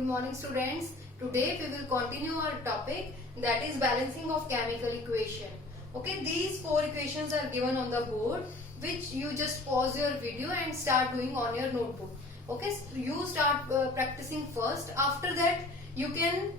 Good morning students. Today we will continue our topic, that is balancing of chemical equation. Okay, these four equations are given on the board, which you just pause your video and start doing on your notebook. Okay, so you start practicing first. After that you can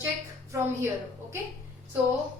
check from here. Okay, so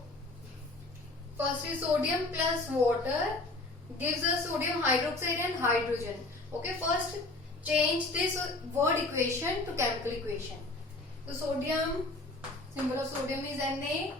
first is sodium plus water gives us sodium hydroxide and hydrogen. Okay, first change this word equation to chemical equation. So sodium, symbol of sodium is Na,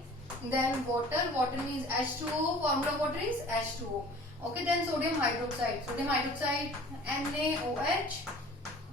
then water means H2O, formula of water is H2O. Okay, then sodium hydroxide NaOH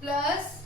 plus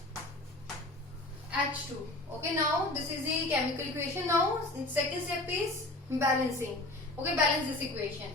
H2. Okay, now this is the chemical equation. Now second step is balancing. Okay, balance this equation.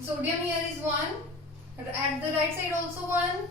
Sodium here is 1, at the right side also 1,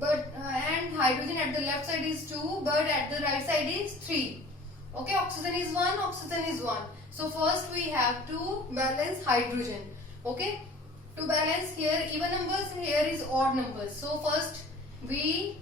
but and hydrogen at the left side is 2, but at the right side is 3. Okay, oxygen is 1. So first we have to balance hydrogen. Okay, to balance here even numbers, here is odd numbers. So first we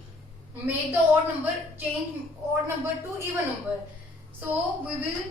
make the odd number, change odd number to even number. So we will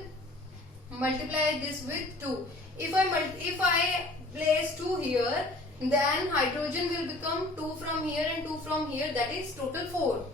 multiply this with 2. If I place 2 here, then hydrogen will become 2 from here and 2 from here, that is total 4.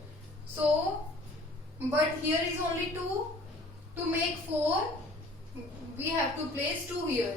So, but here is only 2. To make 4, we have to place 2 here.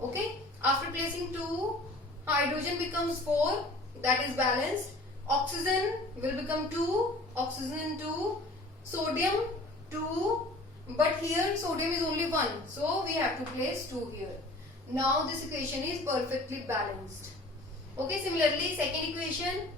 Okay, after placing 2, hydrogen becomes 4, that is balanced. Oxygen will become 2, oxygen 2, sodium 2, but here sodium is only 1, so we have to place 2 here. Now this equation is perfectly balanced. Okay, similarly second equation,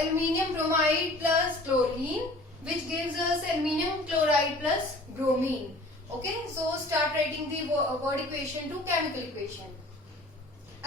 aluminium bromide plus chlorine, which gives us aluminium chloride plus bromine. Okay, so start writing the word equation to chemical equation.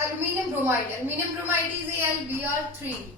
Aluminium bromide is AlBr3.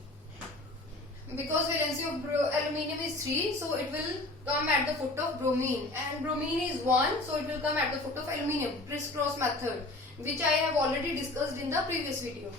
Because valency of aluminium is 3, so it will come at the foot of bromine, and bromine is 1, so it will come at the foot of aluminium, crisscross method, which I have already discussed in the previous video.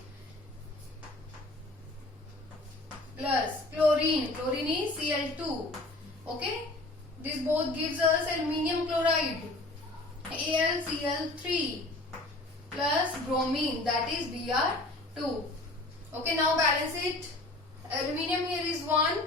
Plus chlorine is Cl2. Okay, this both gives us aluminium chloride, AlCl3, plus bromine, that is Br2. Okay, now balance it. Aluminium here is 1,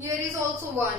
here is also 1.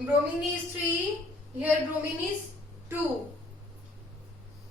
Bromine is 3, here bromine is 2.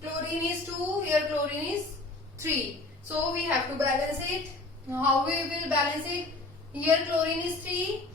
Chlorine is 2, here chlorine is 3. So we have to balance it. How we will balance it? Here chlorine is 3,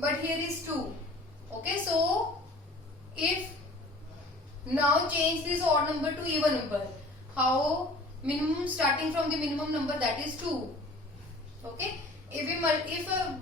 but here is 2. Okay, so if now change this odd number to even number. How? Minimum, starting from the minimum number, that is 2. Okay, if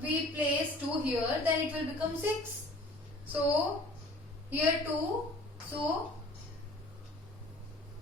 we place 2 here, then it will become 6. So here 2, so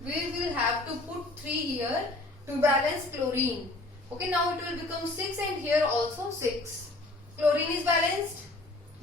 we will have to put 3 here to balance chlorine. Okay, now it will become 6, and here also 6. Chlorine is balanced,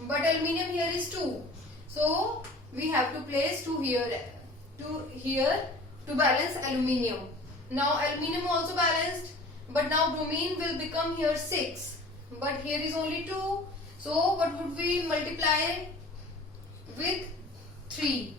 but aluminium here is 2. So we have to place 2 here to balance aluminium. Now aluminium also balanced, but now bromine will become here 6, but here is only 2. So what would we multiply with? 3.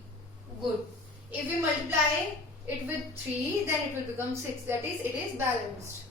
Good. If we multiply it with 3, then it will become 6, that is, it is balanced.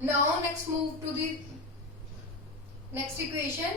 Now next move to the next equation,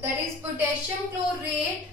that is potassium chlorate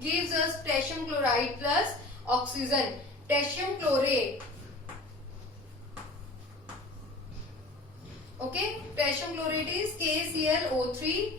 gives us potassium chloride plus oxygen. Potassium chlorate. Okay, potassium chlorate is KClO3,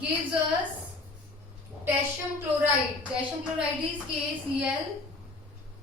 gives us potassium chloride. Potassium chloride is KCl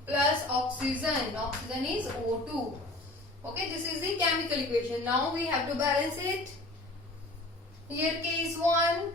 plus oxygen. Oxygen is O2. Okay, this is the chemical equation. Now we have to balance it. Here K is 1,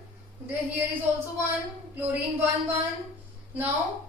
here is also 1, chlorine 1. Now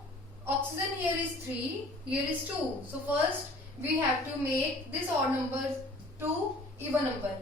oxygen here is 3, here is 2. So first we have to make this odd number to even number.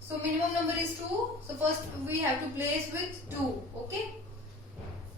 So minimum number is 2. So first we have to place with 2. Okay.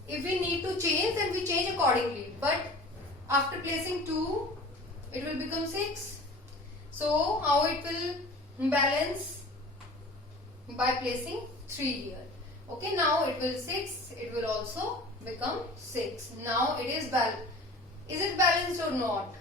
If we need to change, then we change accordingly. But after placing 2, it will become 6. So how it will balance? By placing 3 here. Okay, now it will 6, it will also become 6. Now it is is it balanced or not?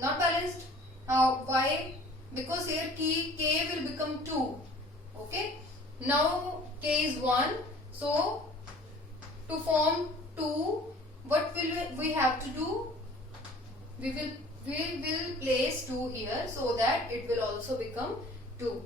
Not balanced. Why? Because here k will become 2. Okay, now k is 1. So to form 2, what will we have to do? We will place 2 here so that it will also become 2.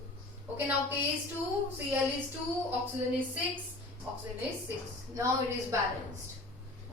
Okay, now K is 2, Cl is 2, oxygen is 6, oxygen is 6. Now it is balanced.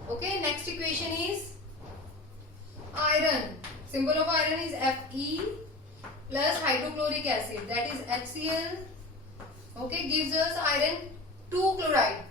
Okay, next equation is iron. Symbol of iron is Fe plus hydrochloric acid, that is HCl. Okay, gives us iron 2 chloride.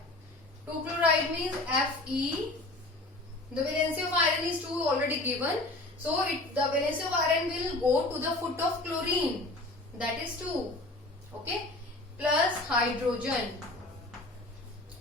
2 chloride means Fe. The valency of iron is 2 already given. So the valency of iron will go to the foot of chlorine, that is 2. Okay, plus hydrogen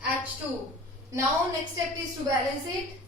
H2. Now next step is to balance it.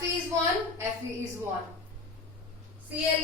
Fe is 1, Fe is 1. Cl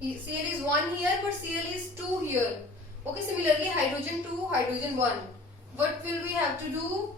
is 1 here, but Cl is 2 here. Okay, similarly hydrogen 2, hydrogen 1. What will we have to do?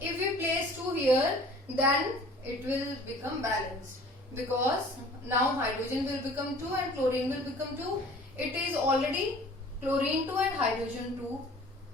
If we place 2 here, then it will become balanced, because now hydrogen will become 2 and chlorine will become 2. It is already chlorine 2 and hydrogen 2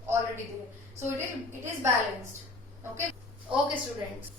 already there. So it is balanced. Okay. Okay students.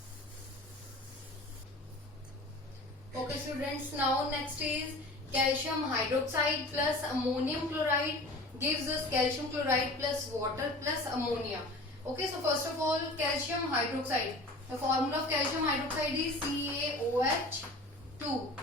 Okay students, now next is calcium hydroxide plus ammonium chloride gives us calcium chloride plus water plus ammonia. Okay, so first of all calcium hydroxide. The formula of calcium hydroxide is CaOH2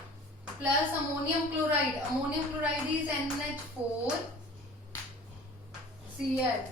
plus ammonium chloride. Ammonium chloride is NH4Cl.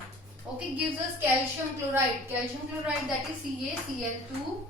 Okay, gives us calcium chloride. Calcium chloride, that is CaCl2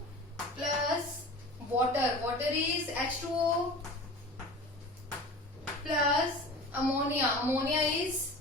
plus water. Water is H2O plus ammonia. Ammonia is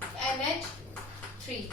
NH3.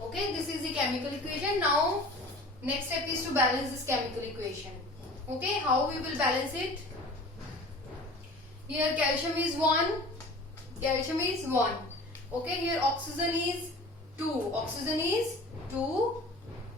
Okay, this is the chemical equation. Now next step is to balance this chemical equation. Okay, how we will balance it? Here calcium is 1. Calcium is 1. Okay, here oxygen is 2. Oxygen is 2.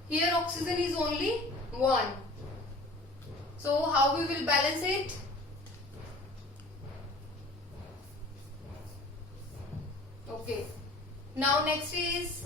Here oxygen is only 1. So how we will balance it? Okay. Now next is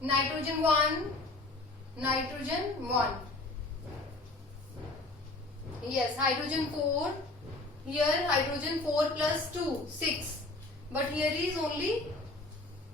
nitrogen 1. Nitrogen 1. Yes, hydrogen 4. Here hydrogen 4 plus 2, 6. But here is only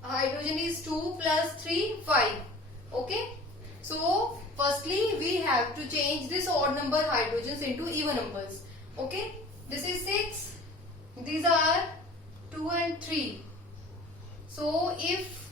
hydrogen is 2 plus 3, 5. Okay. So firstly we have to change this odd number hydrogens into even numbers. Okay. This is 6. These are 2 and 3. So if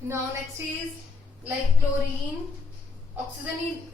now next is like chlorine, oxygen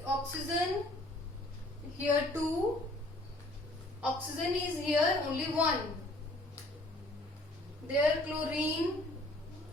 here 2, oxygen is here only 1. There chlorine,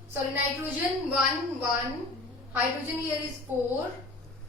sorry, nitrogen 1, 1, hydrogen here is 4,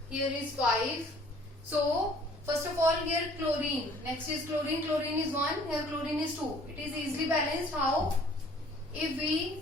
here is 5. So first of all here chlorine, next is chlorine, chlorine is 1, here chlorine is 2. It is easily balanced. How? If we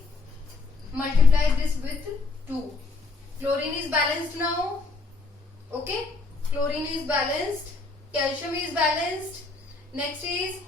multiply this with 2. Chlorine is balanced now. Okay, chlorine is balanced, calcium is balanced. Next is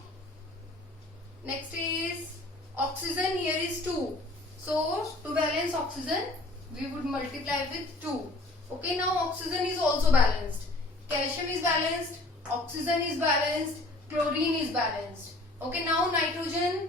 oxygen, here is 2. So to balance oxygen we would multiply with 2. Okay, now oxygen is also balanced. Calcium is balanced, oxygen is balanced, chlorine is balanced. Okay, now nitrogen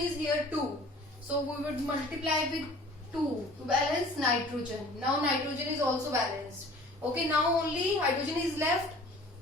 is here 2. So we would multiply with 2 to balance nitrogen. Now nitrogen is also balanced. Okay, now only hydrogen is left.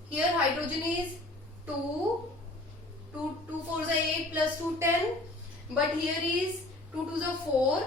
Here hydrogen is 2 4s are 8 plus 2 10. But here is 2 2s are 4.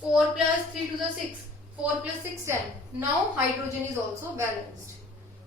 4 plus 3 2s are 6. 4 plus 6 10. Now hydrogen is also balanced.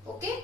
Okay.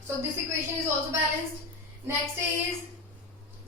So this equation is also balanced. Next is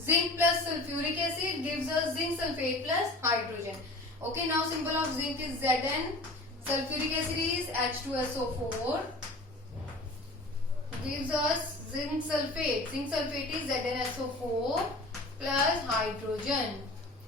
zinc plus sulfuric acid gives us zinc sulfate plus hydrogen. Okay, now symbol of zinc is Zn. Sulfuric acid is H2SO4. gives us zinc sulfate. Zinc sulfate is ZnSO4 plus hydrogen.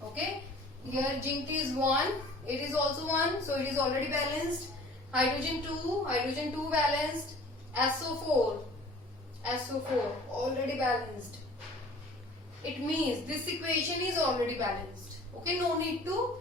Okay, here zinc is 1, it is also 1, so it is already balanced. Hydrogen 2 balanced. SO4 already balanced. It means this equation is already balanced. Okay, no need to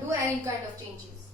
do any kind of changes.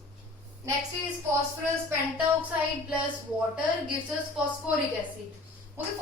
Next is phosphorus pentaoxide plus water gives us phosphoric acid. Okay,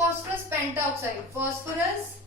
phosphorus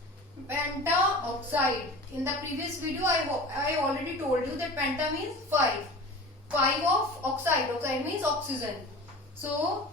pentaoxide. In the previous video, I already told you that penta means 5. 5 of oxide. Oxide means oxygen. So,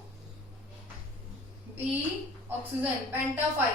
B oxygen, penta 5.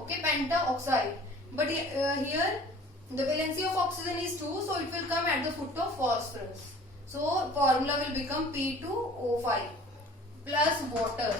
Okay, pentaoxide. But here the valency of oxygen is 2, so it will come at the foot of phosphorus. So formula will become P2O5 plus water.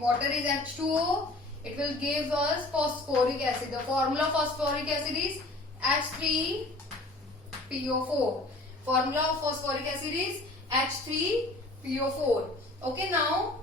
Water is H2O. It will give us phosphoric acid. The formula of phosphoric acid is H3PO4. Formula of phosphoric acid is H3PO4. Okay, now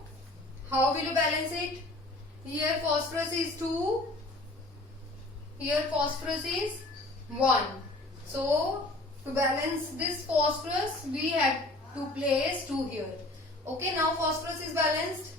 how will you balance it? Here phosphorus is 2. Here phosphorus is 1. So to balance this phosphorus, we have to place 2 here. Okay, now phosphorus is balanced.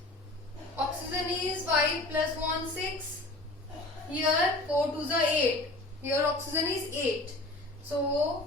Oxygen is 5 plus 1, 6. Here 4 to the 8. Here oxygen is 8. So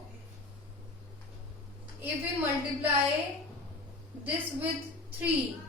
if we multiply this with 3.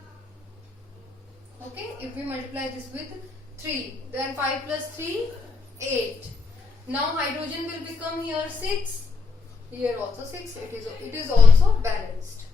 Okay, if we multiply this with 3, then 5 plus 3, 8. Now hydrogen will become here 6. Here also 6. It is also balanced.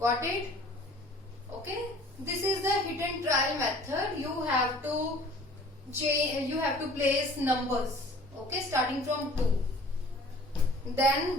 Got it? Okay. This is the hit and trial method. You have to place numbers. Okay, starting from 2. Then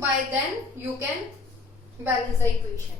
you can balance the equation.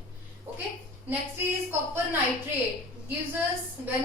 Okay. Next is copper nitrate. Gives us when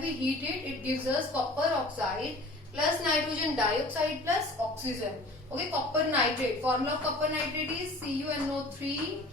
we heat it gives us copper oxide plus nitrogen dioxide plus oxygen. Okay, copper nitrate. Formula of copper nitrate is CuNO3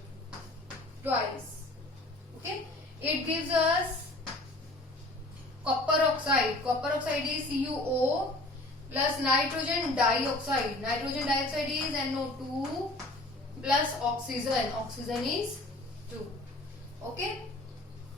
twice. Okay, it gives us copper oxide. Copper oxide is CuO plus nitrogen dioxide. Nitrogen dioxide is NO2 plus oxygen. Oxygen is 2. Okay.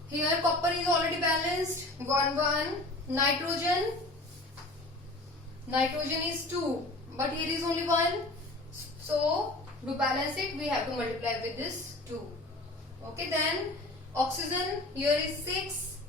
Here copper is already balanced. 1, 1. Nitrogen is 2. But here is only 1. So to balance it, we have to multiply with this 2. Okay, then oxygen here is 6.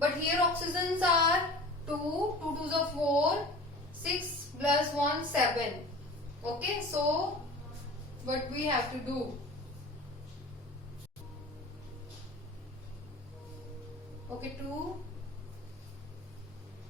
But here oxygens are 2. 2 to the 4. 6 plus 1, 7. Okay, so what we have to do? Okay, 2.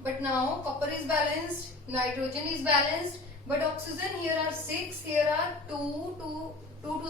But now copper is balanced, nitrogen is balanced, but oxygen here are 6, here are 2 to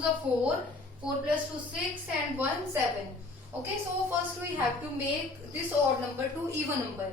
the 4, 4 plus 2, 6 and 1, 7. Okay, so first we have to make this odd number to even number.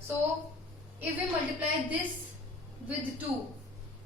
So if we multiply this with 2,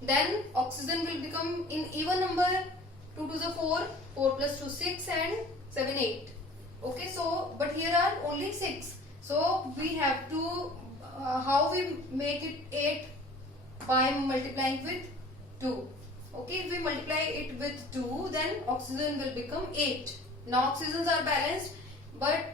then oxygen will become in even number 2 to the 4, 4 plus 2, 6 and 7, 8. Okay, so but here are only 6. So we have to how we make it 8? By multiplying with 2. Okay, if we multiply it with 2, then oxygen will become 8. Now oxygens are balanced,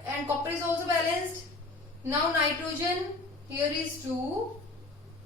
and copper is also balanced. Now nitrogen here is 2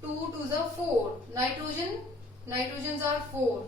to the 4. Nitrogens are 4.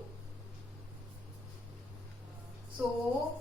So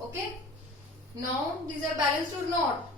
okay, now these are balanced or not?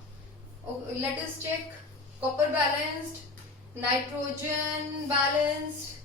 Okay, let us check. Copper balanced, nitrogen balanced,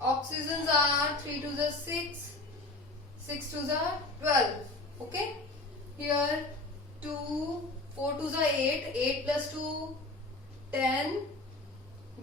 oxygens are 3 to the 6, 6 to the 12. Okay, here 2, 4 to the 8, 8 plus 2, 10,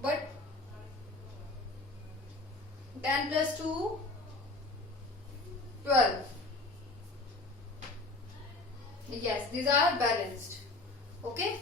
but 10 plus 2, 12. Yes, these are balanced. Okay,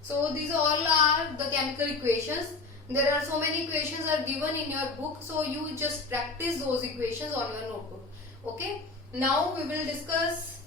so these all are the chemical equations. There are so many equations are given in your book, so you just practice those equations on your notebook. Okay, now we will discuss.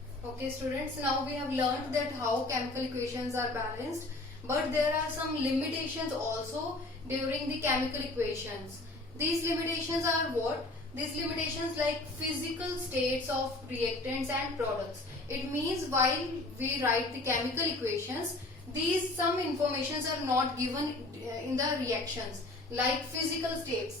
Okay students, now we have learned that how chemical equations are balanced, but there are some limitations also during the chemical equations. These limitations are what? These limitations like physical states of reactants and products. It means while we write the chemical equations, these some informations are not given in the reactions, like physical states.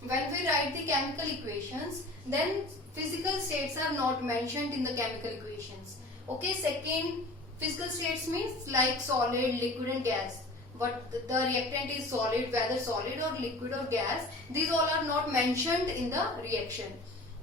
When we write the chemical equations, then physical states are not mentioned in the chemical equations. Okay, second, physical states means like solid, liquid and gas. But the reactant is solid, whether solid or liquid or gas, these all are not mentioned in the reaction.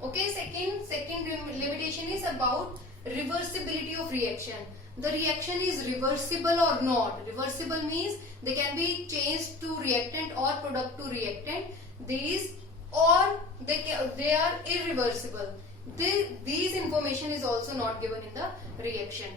Okay, second limitation is about reversibility of reaction. The reaction is reversible or not. Reversible means they can be changed to reactant or product to reactant. These or they are irreversible. These information is also not given in the reaction.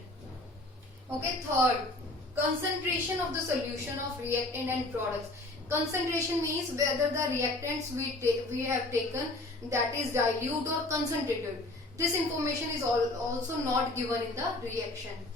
Okay, third, concentration of the solution of reactant and products. Concentration means whether the reactants we have taken, that is dilute or concentrated. This information is also not given in the reaction.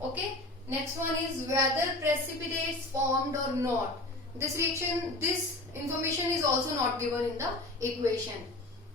Okay, next one is whether precipitates formed or not. This information is also not given in the equation.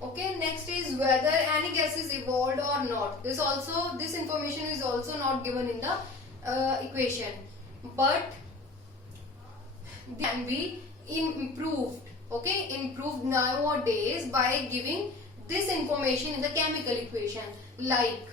Okay, next is whether any gas is evolved or not. This information is also not given in the equation, but can be improved. Okay, improved nowadays by giving this information in the chemical equation, like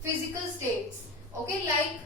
physical states. Okay, like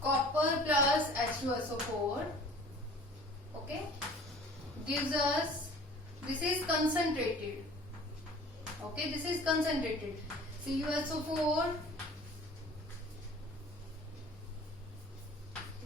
copper plus H2SO4, okay, gives us, this is concentrated. Okay, this is concentrated. CuSO4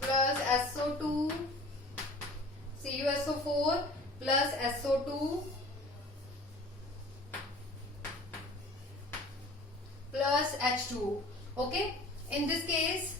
plus SO2, CuSO4 plus SO2 plus H2O. Okay, in this case,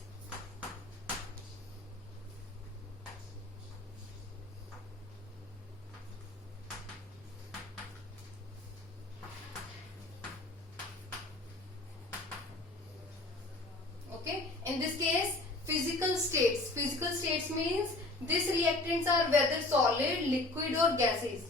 physical states means these reactants are whether solid, liquid or gases.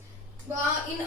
In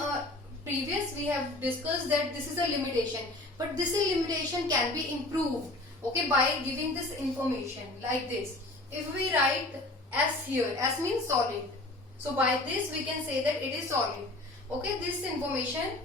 previous we have discussed that this is a limitation, but this limitation can be improved, okay, by giving this information like this. If we write S here, S means solid, so by this we can say that it is solid. Okay, this information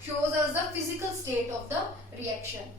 shows us the physical state of the reaction.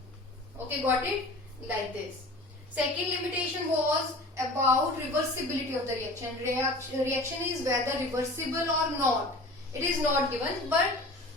Okay, got it? Like this. Second limitation was about reversibility of the reaction. Reaction is whether reversible or not. It is not given, but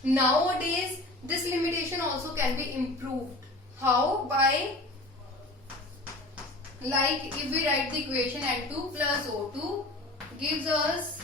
nowadays this limitation also can be improved. How? By, like if we write the equation N2 plus O2 gives us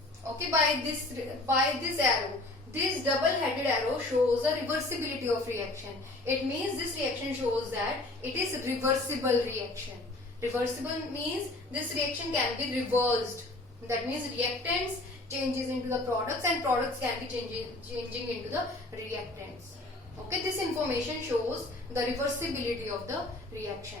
by this arrow, this double-headed arrow shows the reversibility of reaction. It means this reaction shows that it is reversible reaction. Reversible means this reaction can be reversed. That means reactants changes into the products and products can be changing into the reactants. Okay, this information shows the reversibility of the reaction.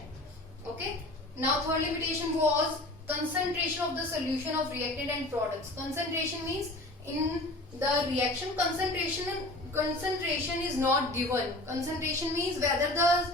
Okay, now third limitation was concentration of the solution of reactant and products. Concentration means in the reaction concentration is not given. Concentration means whether the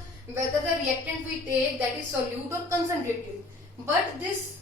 reactant we take, that is solute or concentrated. But this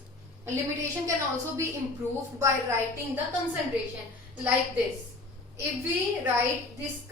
limitation can also be improved by writing the concentration like this. If we write this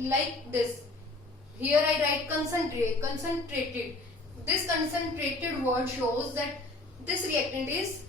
like this, here I write concentrated. This concentrated word shows that this reactant is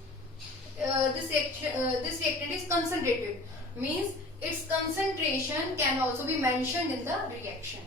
concentrated, means its concentration can also be mentioned in the reaction.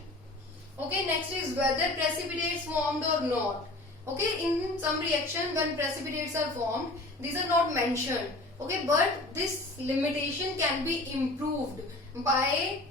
Okay, next is whether precipitates formed or not. Okay, in some reaction when precipitates are formed, these are not mentioned. Okay, but this limitation can be improved by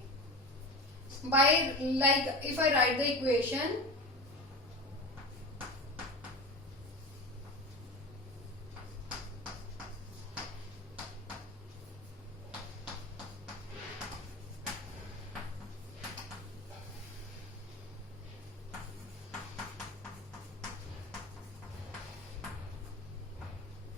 by, like, if I write the equation,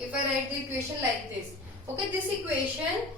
if I write the equation like this, okay, this equation,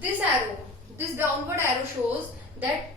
this arrow, this downward arrow shows that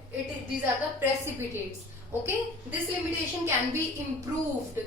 these are the precipitates. Okay, this limitation can be improved.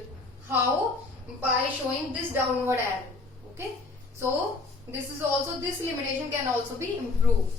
How? By showing this downward arrow. Okay, so this is also, this limitation can also be improved.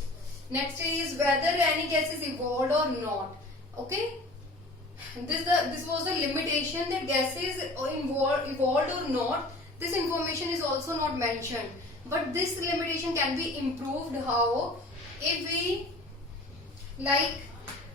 Next is whether any gas is evolved or not. Okay, this was the limitation that gases evolved or not. This information is also not mentioned, but this limitation can be improved. How? If we, like,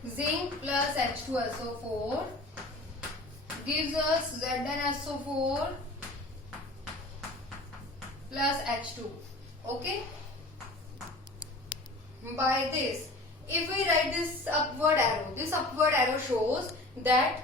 zinc plus H2SO4 gives us ZnSO4 plus H2. Okay, by this, if we write this upward arrow shows that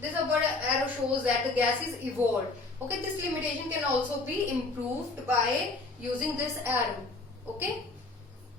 the gas is evolved. Okay, this limitation can also be improved by using this arrow. Okay,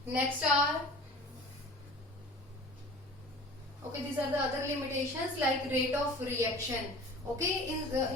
next are, okay, these are the other limitations, like rate of reaction. Okay,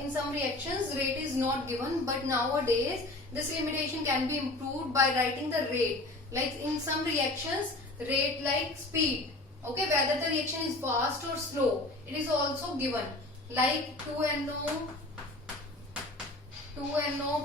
in some reactions rate is not given, but nowadays this limitation can be improved by writing the rate. Like in some reactions, rate like speed. Okay, whether the reaction is fast or slow, it is also given. Like 2NO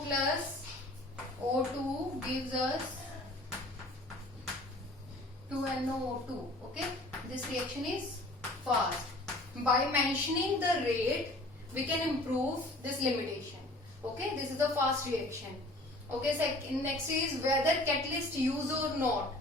plus O2 gives us 2NOO2. Okay, this reaction is fast. By mentioning the rate, we can improve this limitation. Okay, this is the fast reaction. Okay, next is whether catalyst used or not.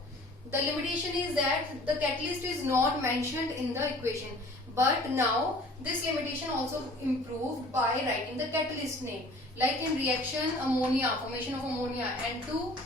The limitation is that the catalyst is not mentioned in the equation, but now this limitation also improved by writing the catalyst name. Like in reaction ammonia, formation of ammonia, N2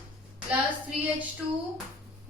plus 3H2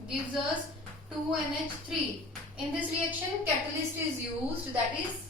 gives us 2NH3. In this reaction, catalyst is used, that is,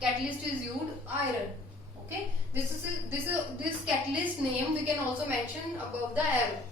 catalyst is used iron. Okay, this catalyst name we can also mention above the arrow.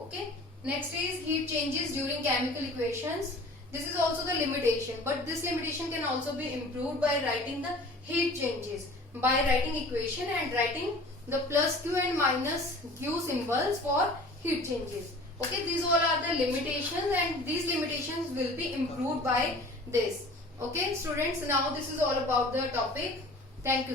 Okay, next is heat changes during chemical equations. This is also the limitation, but this limitation can also be improved by writing the heat changes, by writing equation and writing the plus Q and minus Q symbols for heat changes. Okay, these all are the limitations, and these limitations will be improved by this. Okay, students, now this is all about the topic. Thank you,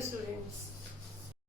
students.